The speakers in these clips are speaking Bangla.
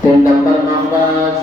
তিন নম্বর মাখরাজ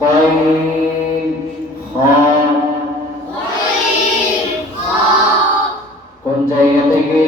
গাইন খ কোন জায়গা থেকে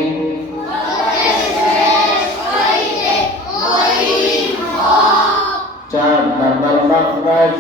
চার নম্বর মাখরাজ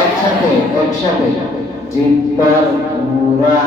একসাথে জিব্বার পুরা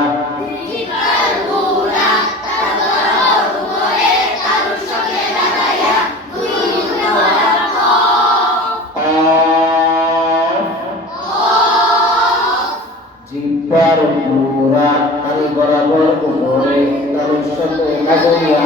জিব্বার পুরা তালি বরাবর উপরে তালুর সাথে লাগাইয়া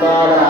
তারা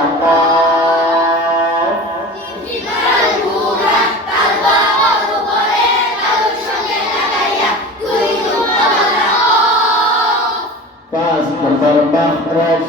পাঁচ নম্বর মাখরাজ